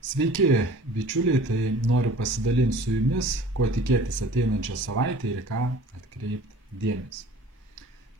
Sveiki, bičiuliai, tai noriu pasidalinti su jumis, ko tikėtis ateinančią savaitę ir į ką atkreipti dėmesį.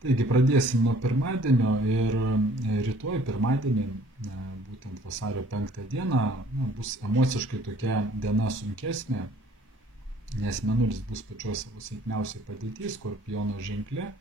Taigi pradėsim nuo pirmadienio ir rytoj pirmadienį, būtent vasario 5 dieną, bus emociškai tokia diena sunkesnė, nes Mėnulis bus pačios savo silpniausiai padėtys, Skorpiono ženkle,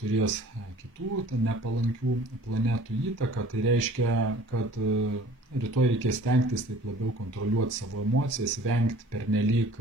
turės kitų nepalankių planetų įtaką. Tai reiškia, kad rytoj reikės stengtis taip labiau kontroliuoti savo emocijas, vengti pernelyg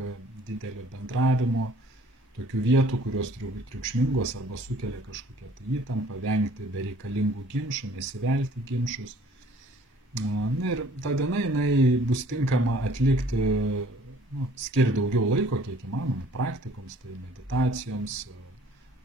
didelio bendravimo, tokių vietų, kurios turi būti triukšmingos arba sukelia kažkokią tai įtampą, vengti bereikalingų ginčių, nesivelti ginčius. Ir ta diena jinai bus tinkama atlikti, skirti daugiau laiko, kiek įmanoma, praktikoms, tai meditacijoms,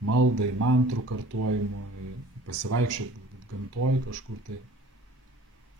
maldai, mantrų kartojimui, pasivaikščioti gamtoj kažkur tai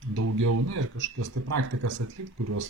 daugiau, ir kažkokias tai praktikas atlikti, kurios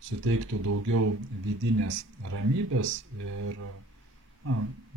suteiktų daugiau vidinės ramybės. Ir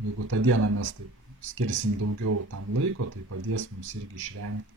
jeigu tą dieną mes taip skirsim daugiau tam laiko, tai padės mums irgi išvengti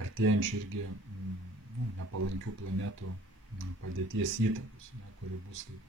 artėjančių irgi nepalankių planetų padėties įtakos, kuri bus, kaip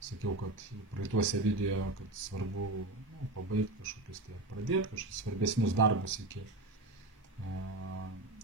sakiau, kad praeituose video, kad svarbu pabaigti kažkokius tai, pradėti kažkokius svarbesnius darbus iki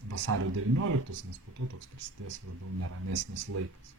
vasario 19, nes po to toks prasidės labiau neramesnis laikas.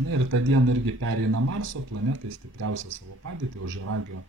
Ir tą dieną irgi pereina Marso planetai stipriausia savo padėtį, Ožiaragio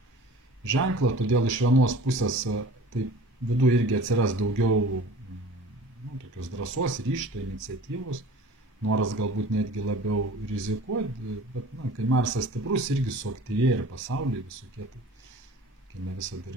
ženklą, todėl iš vienos pusės tai viduje irgi atsiras daugiau tokios drąsos, ryžto, iniciatyvos, noras galbūt netgi labiau rizikuoti, bet kai Marsas stiprus, irgi suaktyvėja ir pasaulyje visokie, tai ne visada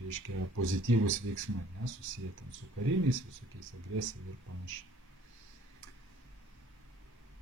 reiškia pozityvūs veiksmai, susiję ten su kariniais, visokiais agresija ir panašiai.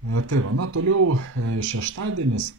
Tai va, toliau šeštadienis,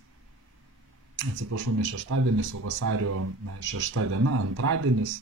atsiprašau, ne šeštadienis, o vasario 6 diena, antradienis,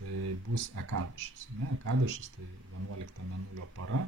tai bus Ekadašis. Ekadašis tai 11 Mėnulio para.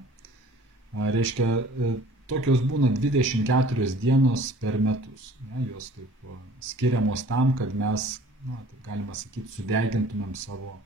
Reiškia, tokios būna 24 dienos per metus. Jos taip skiriamos tam, kad mes, taip galima sakyti, sudegintumėm savo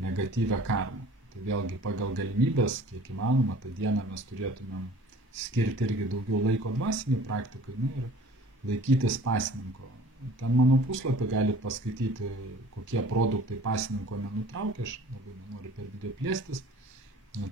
negatyvę karmą. Tai vėlgi pagal galimybės, kiek įmanoma, tą dieną mes turėtumėm skirti irgi daugiau laiko dvasiniai praktikai ir laikytis pasninko. Ten mano puslapį galite paskaityti, kokie produktai pasninko nenutraukia, aš labai nenoriu per video plėstis.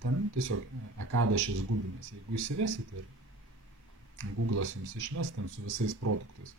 Ten tiesiog Ekadašis Gubinas, jeigu įsivesite ir Google'as jums išves ten su visais produktais.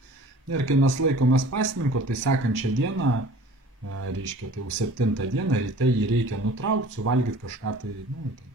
Ir kai mes laikomės pasninko, tai sekančią dieną, reiškia, tai jau 7 dieną, ryte jį reikia nutraukti, suvalgyti kažką tai,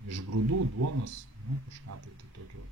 iš grūdų, duonos, kažką tai tokio.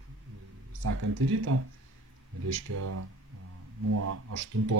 Sekantį rytą, reiškia, nuo 8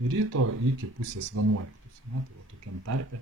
ryto iki pusės 11. Tai va tokiam tarpe.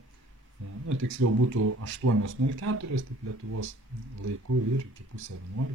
Tiksliau būtų 8:04, taip Lietuvos laiku, ir iki pusę 11.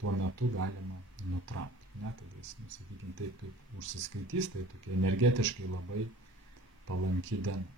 Tuo metu galima nutraukti. Tada jis, sakykime, taip kaip užsiskaitys, tai tokia energetiškai labai palanki diena.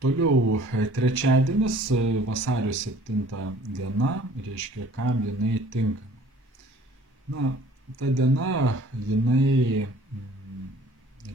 Toliau trečiadienis, vasario 7 diena, reiškia, kam jinai tinkama. Ta diena, jinai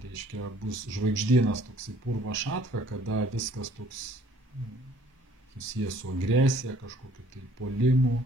reiškia, bus žvaigždynas toksai Purva Šatha, kada viskas toks susijęs su agresija, kažkokiu tai puolimu,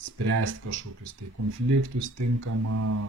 spręsti kažkokius tai konfliktus tinkama,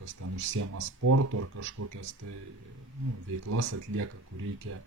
kas ten užsiema sportu ar kažkokias tai veiklas atlieka, kur reikia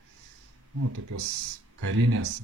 tokios karinės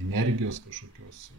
energijos kažkokios,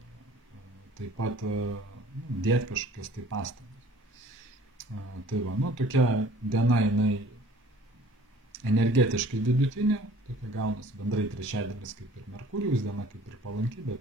taip pat dėti kažkokias tai pastangas. Tai va, tokia diena jinai energetiškai vidutinė, tokia gaunasi bendrai trečiadienis kaip ir Merkurijus diena, kaip ir palanki, bet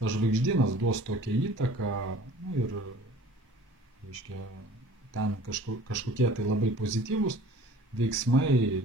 ta žvaigždynas duos tokią įtaką, ir, reiškia, ten kažkokie tai labai pozityvūs veiksmai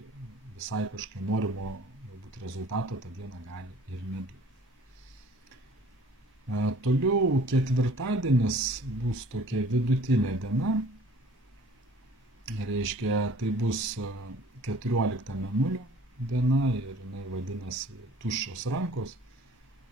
visai kažkokio norimo galbūt rezultato tą dieną gali ir neduoti. Toliau ketvirtadienis bus tokia vidutinė diena. Reiškia, tai bus 14 Mėnulio diena ir jinai vadinasi tuščios rankos.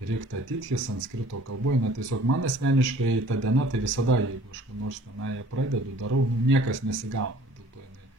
Rikta Titchi sanskrito kalboje, tiesiog man asmeniškai ta diena, tai visada, jeigu aš ką nors tenai pradedu, darau, niekas nesigauna. Dėl to jinai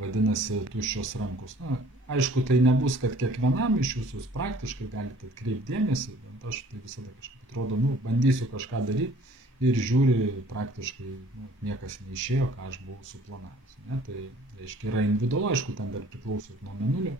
vadinasi tuščios rankos. Na, aišku, tai nebus, kad kiekvienam iš jūsų jūs praktiškai galite atkreipti dėmesį, bent aš tai visada kažkaip atrodo, bandysiu kažką daryti ir žiūri praktiškai, niekas neišėjo, ką aš buvau suplanavęs. Ne? Tai reiškia, yra individualu, aišku, ten dar priklauso nuo mėnulio,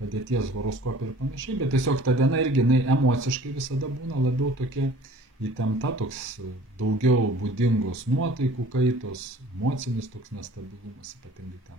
padėties horoskopė ir panašiai, bet tiesiog ta diena irgi emociškai visada būna labiau tokia įtempta, toks daugiau būdingos nuotaikų kaitos, emocinis toks nestabilumas, ypatingai ten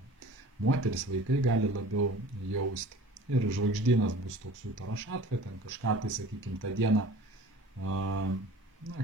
moteris, vaikai gali labiau jausti. Ir žvaigždynas bus toks utarašatka, ten kažką tai, sakykime, tą dieną,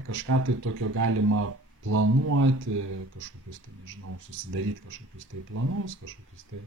kažką tai tokio galima planuoti, kažkokius tai, nežinau, susidaryti kažkokius tai planus, kažkokius tai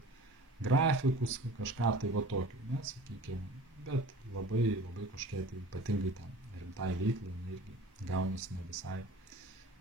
grafikus, kažką tai va tokiu, sakykime, bet labai kažkiek tai ypatingai ten rimtai veiklai irgi gaunasi ne visai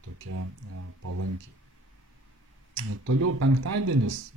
tokia palanki. Toliau penktadienis,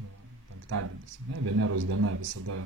Veneros diena visada,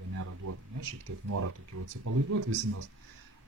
Venera duoda, šiek tiek norą tokio atsipalaiduoti, visi mes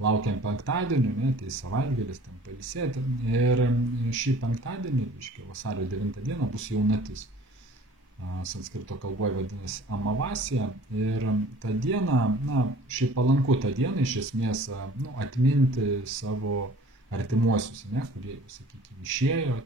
laukiam penktadienį, tai savaitgalis, ten pailsėti. Ir šį penktadienį, vasario 9 dieną, bus jaunatis. Sanskrito kalboje vadinasi Amavasija. Ir tą dieną, šiaip palanku tą dieną iš esmės atminti savo artimuosius, kurie, sakykime, išėjo,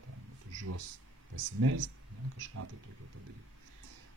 už juos pasimelsti, kažką tai tokio padaryti.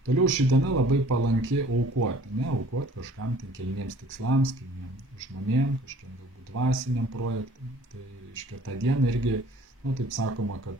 Toliau ši diena labai palanki aukoti, aukoti kažkam kelniems tikslams, kelniem žmonėm, kažkiem galbūt dvasiniam projektam. Tai reiškia, tą dieną irgi, taip sakoma, kad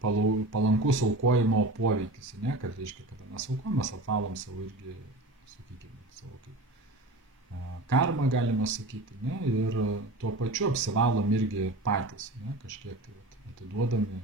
palankus aukojimo poveikis, kad reiškia, kada mes aukojam, mes apvalom savo irgi, sakykime, savo kaip karmą galima sakyti, ir tuo pačiu apsivalom irgi patys, kažkiek tai atiduodami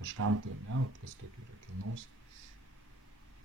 kažkam tai, kas tokio yra kilnaus,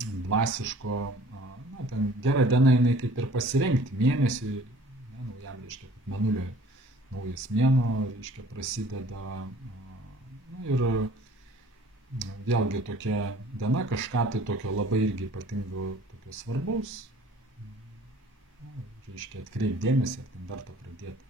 dvasiško, ten gera diena jinai kaip ir pasirengti mėnesiui, naujam, reiškia, kad mėnulio naujas mėnuo, reiškia, prasideda, ir vėlgi tokia diena kažką tai tokio labai irgi ypatingo, tokio svarbaus, reiškia, atkreipti dėmesį, ar ten verta pradėti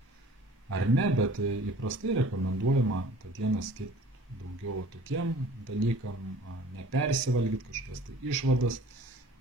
ar ne, bet įprastai rekomenduojama tą dieną skirti daugiau tokiem dalykam, nepersivalgyti, kažkas tai išvadas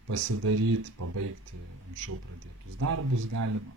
pasidaryti, pabaigti anksčiau pradėtus darbus galima.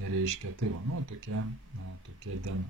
Reiškia, tai tokia diena.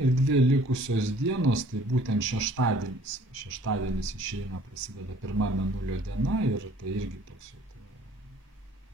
Ir dvi likusios dienos, tai būtent šeštadienis. Šeštadienis išeina, prasideda pirma mėnulio diena ir tai irgi toks,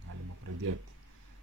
galima pradėti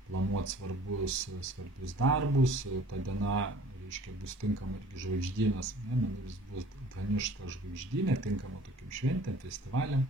planuoti svarbius darbus. Ta diena, reiškia, bus tinkama irgi žvaigždynas, mėnulis bus Dvaništa žvaigždynė, tinkama tokiam šventėm, festivaliam,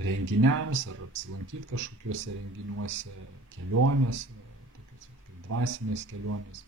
renginiams ar apsilankyti kažkokiuose renginiuose, kelionės, tokios kaip dvasinės kelionės.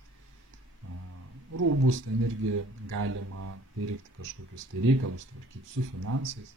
Rūbus ten irgi galima pirkti, kažkokius tai reikalus tvarkyti su finansais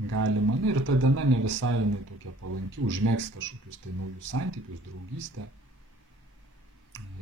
galima. Ir ta diena ne visai tokia palanki, užmėgs kažkokius tai naujus santykius, draugystę,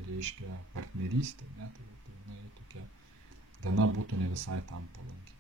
reiškia partnerystę, tai tokia diena būtų ne visai tam palanki.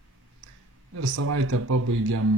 Ir savaitę pabaigiam,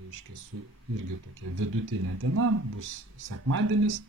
reiškia, su irgi tokia vidutinė diena, bus sekmadienis,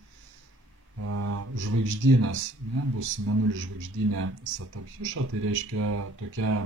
žvaigždynas, bus mėnulis žvaigždynė Satabhiša, tai reiškia tokia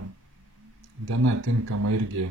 diena tinkama irgi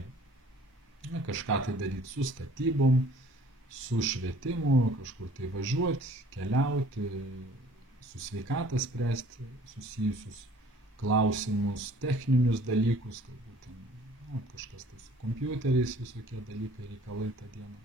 kažką tai daryti su statybom, su švietimu, kažkur tai važiuoti, keliauti, su sveikata spręsti susijusius klausimus, techninius dalykus, galbūt kažkas tai su kompiuteriais, visokie dalykai, reikalai tą dieną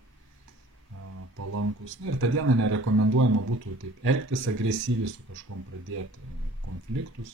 palankus. Ir tą dieną nerekomenduojama būtų taip elgtis agresyviai, su kažkom pradėti konfliktus,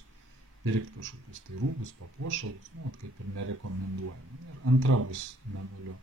pirkti kažkokius tai rūbus, papuošalus, kaip ir nerekomenduojama. Ir antra bus mėnulio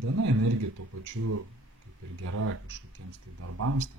diena, jinai irgi tuo pačiu kaip ir gera kažkokiems tai darbams,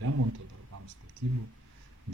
remonto darbams, statybų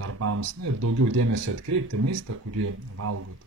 darbams, ir daugiau dėmesio atkreipti maistą, kurį valgot.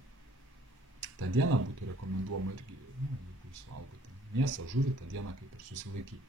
tą dieną būtų rekomenduojama irgi, jeigu jūs valgote mėsą, žuvį, tą dieną kaip ir susilaikyti.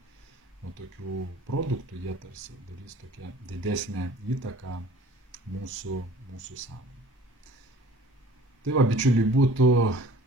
Nuo tokių produktų jie tarsi darys tokią didesnę įtaką mūsų sąmonei. Tai va, bičiuliai, būtų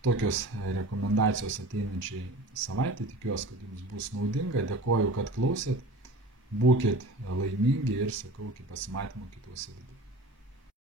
tokios rekomendacijos ateinančiai savaitė. Tikiuosi, kad jums bus naudinga. Dėkoju, kad klausėt. Būkit laimingi ir sakau, iki pasimatymo kituose videose.